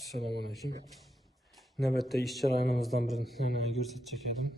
Assalomu alaykum. Navbatdagi ish jarayonimizdan birini ko'rsatib edim.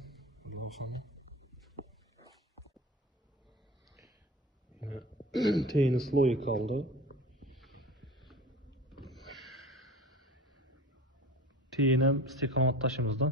Teyini sloy kaldı. Teyini hem stekan taşımızda.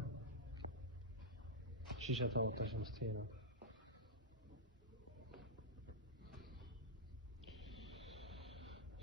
Şişe tavat taşımız teyini.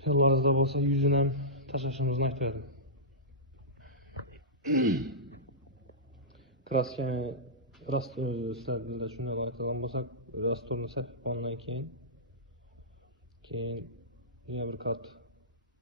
Yollarda olsa yüzüne taşışımızın aytıyordum. Kraskani rastor üstlerinde şuna aytadan bolsak, rastorunu sepip ondan keyin yana bir kat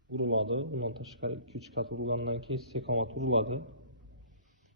uruladı. Bundan tashqari 2-3 kat urulandan keyin stekanot uruladi.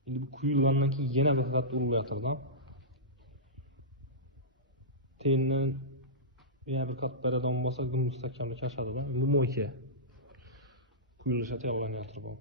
Endi bu quyilgandan keyin yana bir kat urilayotir. Teyindan yana bir kat baradan bolsa bu mustahkamlik oshadi. Bu mo'yka. Quyilishi tayyorlanyapti bu.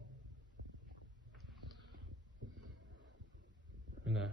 Mana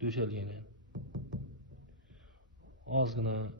döşelgan. Ozgina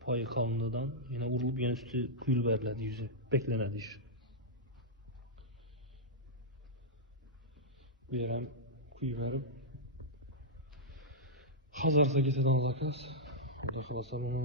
poyi qalınlığından yana urilib, yana üstü quyilib beriladi, yuzi beklanadi ish. Bu yer ham quyib berib hazarsa ketadigan zakaz. Xudo xolasa buni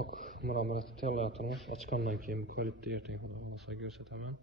oq muramat tayyorlayapmiz. Ochgandan keyin klipni ertaga xudo xolasa ko'rsataman.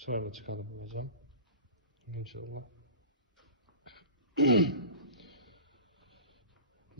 Chiroyli chiqadi bu hojam. Inshaalloh.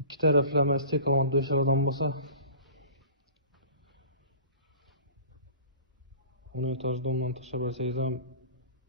İki taraflama stekan döşeleden bolsa bunu etajda ondan tashlab bersangiz ham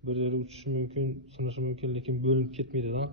bir yeri uchishi mumkin, sinishi mumkin, lekin bo'linib ketmaydi da.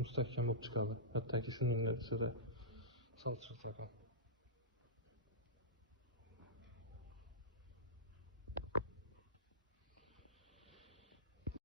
Mustahkam bo'lib chiqadi. Hattoki shuningga ustida salchiq taqa.